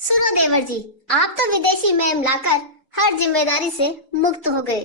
सुनो देवर जी, आप तो विदेशी मैम लाकर हर जिम्मेदारी से मुक्त हो गए।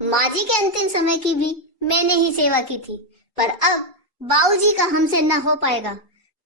माँ जी के अंतिम समय की भी मैंने ही सेवा की थी, पर अब बाबूजी का हमसे न हो पाएगा।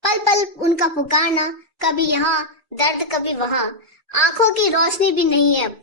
पल पल उनका पुकारना, कभी यहाँ दर्द कभी वहाँ, आंखों की रोशनी भी नहीं है अब।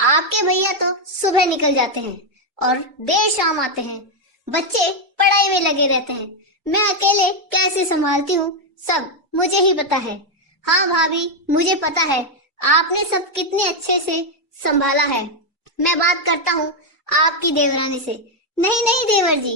आपके भैया तो सुबह निकल जाते हैं और देर शाम आते हैं। बच्चे पढ़ाई में लगे रहते हैं। मैं अकेले कैसे संभालती हूँ, सब मुझे ही पता है। हाँ भाभी, मुझे पता है आपने सब कितने अच्छे से संभाला है। मैं बात करता हूँ आपकी देवरानी से। नहीं नहीं देवर जी,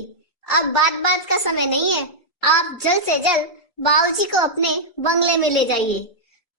अब बात बात का समय नहीं है। आप जल्द से जल्द बाबूजी को अपने बंगले में ले जाइए।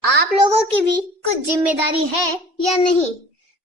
आप लोगों की भी कुछ जिम्मेदारी है या नहीं?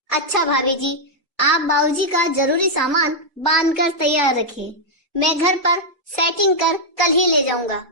अच्छा भाभी जी, आप बाबूजी का जरूरी सामान बांध कर तैयार रखिए। मैं घर पर सेटिंग कर कल ही ले जाऊंगा।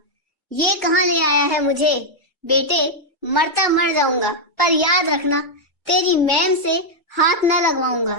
ये कहाँ ले आया है मुझे? बेटे, मरता मर जाऊंगा, पर याद रखना तेरी मैम से हाथ न लगवाऊंगा।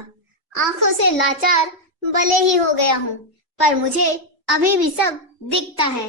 आंखों से लाचार भले ही हो गया हूँ, पर मुझे अभी भी सब दिखता है,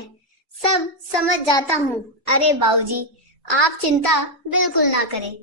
सब समझ जाता हूँ। अरे बाबूजी, आप चिंता बिल्कुल ना करें।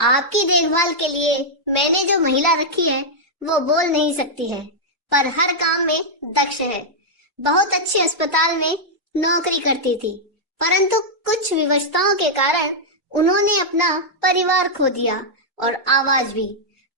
आपकी देखभाल के लिए मैंने जो महिला रखी है वो बोल नहीं सकती है, पर हर काम में दक्ष है। बहुत अच्छे अस्पताल में नौकरी करती थी, परंतु कुछ विवशताओं के कारण उन्होंने अपना परिवार खो दिया और आवाज भी।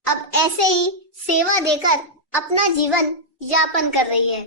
अब ऐसे ही सेवा देकर अपना जीवन यापन कर रही है।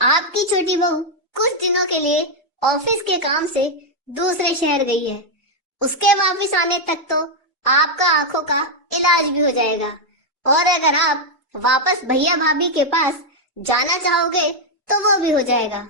आपकी छोटी बहू कुछ दिनों के लिए ऑफिस के काम से दूसरे शहर गई है। उसके वापस आने तक तो आपका आंखों का इलाज भी हो जाएगा, और अगर आप वापस भैया भाभी के पास जाना चाहोगे तो वो भी हो जाएगा।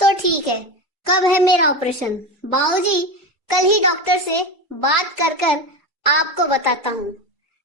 तो ठीक है, कब है मेरा ऑपरेशन? बाबूजी, कल ही डॉक्टर से बात कर कर आपको बताता हूँ।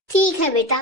ठीक है बेटा।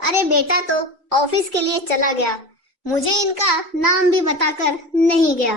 अरे बेटा तो ऑफिस के लिए चला गया, मुझे इनका नाम भी बताकर नहीं गया।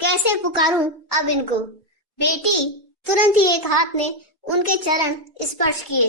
कैसे पुकारूं अब इनको? बेटी, तुरंत ही एक हाथ ने उनके चरण स्पर्श किए।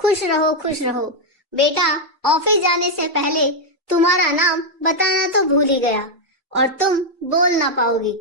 खुश रहो खुश रहो। बेटा, ऑफिस जाने से पहले तुम्हारा नाम बताना तो भूल ही गया, और तुम बोल ना पाओगी।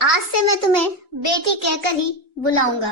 आज से मैं तुम्हें बेटी कहकर ही बुलाऊंगा,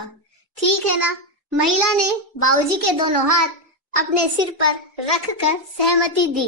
ठीक है ना? महिला ने बाबूजी के दोनों हाथ अपने सिर पर रखकर सहमति दी।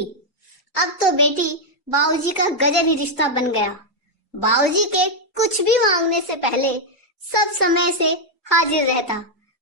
अब तो बेटी बाबूजी का गजब ही रिश्ता बन गया। बाबूजी के कुछ भी मांगने से पहले सब समय से हाजिर रहता।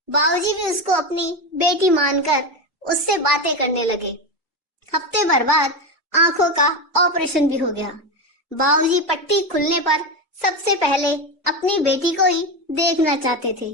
बाबूजी भी उसको अपनी बेटी मानकर उससे बातें करने लगे। हफ्ते भर बाद आंखों का ऑपरेशन भी हो गया। बाबूजी पट्टी खुलने पर सबसे पहले अपनी बेटी को ही देखना चाहते थे।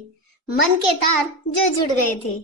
मन के तार जो जुड़ गए थे,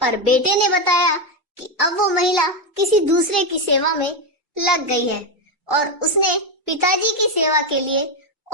पर बेटे ने बताया कि अब वो महिला किसी दूसरे की सेवा में लग गई है और उसने पिताजी की सेवा के लिए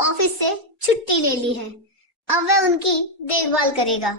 ऑफिस से छुट्टी ले ली है। अब वह उनकी देखभाल करेगा।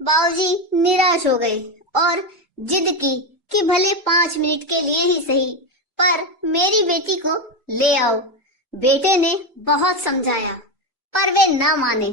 बाबूजी निराश हो गए और जिद की कि भले 5 मिनट के लिए ही सही, पर मेरी बेटी को ले आओ। बेटे ने बहुत समझाया, पर वे ना माने।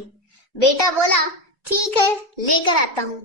बेटा बोला, ठीक है, लेकर आता हूँ।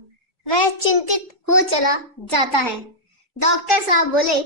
वह चिंतित हो चला जाता है। डॉक्टर साहब बोले,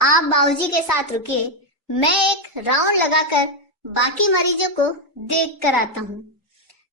आप बाबूजी के साथ रुकिए, मैं एक राउंड लगाकर बाकी मरीजों को देख कर आता हूँ।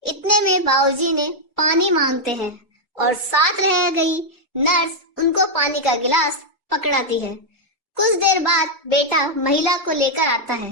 इतने में बाबूजी ने पानी मांगते हैं और साथ रह गई नर्स उनको पानी का गिलास पकड़ाती है। कुछ देर बाद बेटा महिला को लेकर आता है।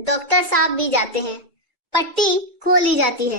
डॉक्टर साहब भी जाते हैं। पट्टी खोली जाती है।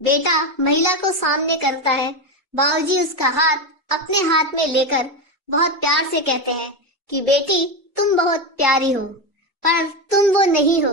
बेटा महिला को सामने करता है। बाबूजी उसका हाथ अपने हाथ में लेकर बहुत प्यार से कहते हैं कि बेटी, तुम बहुत प्यारी हो, पर तुम वो नहीं हो।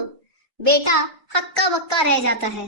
बेटा हक्का बक्का रह जाता है।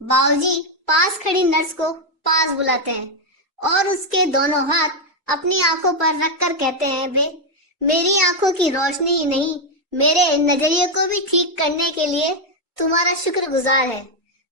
बाबूजी पास खड़ी नर्स को पास बुलाते हैं और उसके दोनों हाथ अपनी आंखों पर रखकर कहते हैं, वे मेरी आंखों की रोशनी ही नहीं, मेरे नजरिए को भी ठीक करने के लिए तुम्हारा शुक्रगुजार है।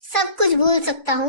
सब कुछ भूल सकता हूँ,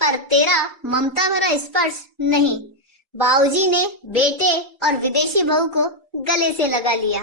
पर तेरा ममता भरा स्पर्श नहीं। बाबूजी ने बेटे और विदेशी बहू को गले से लगा लिया।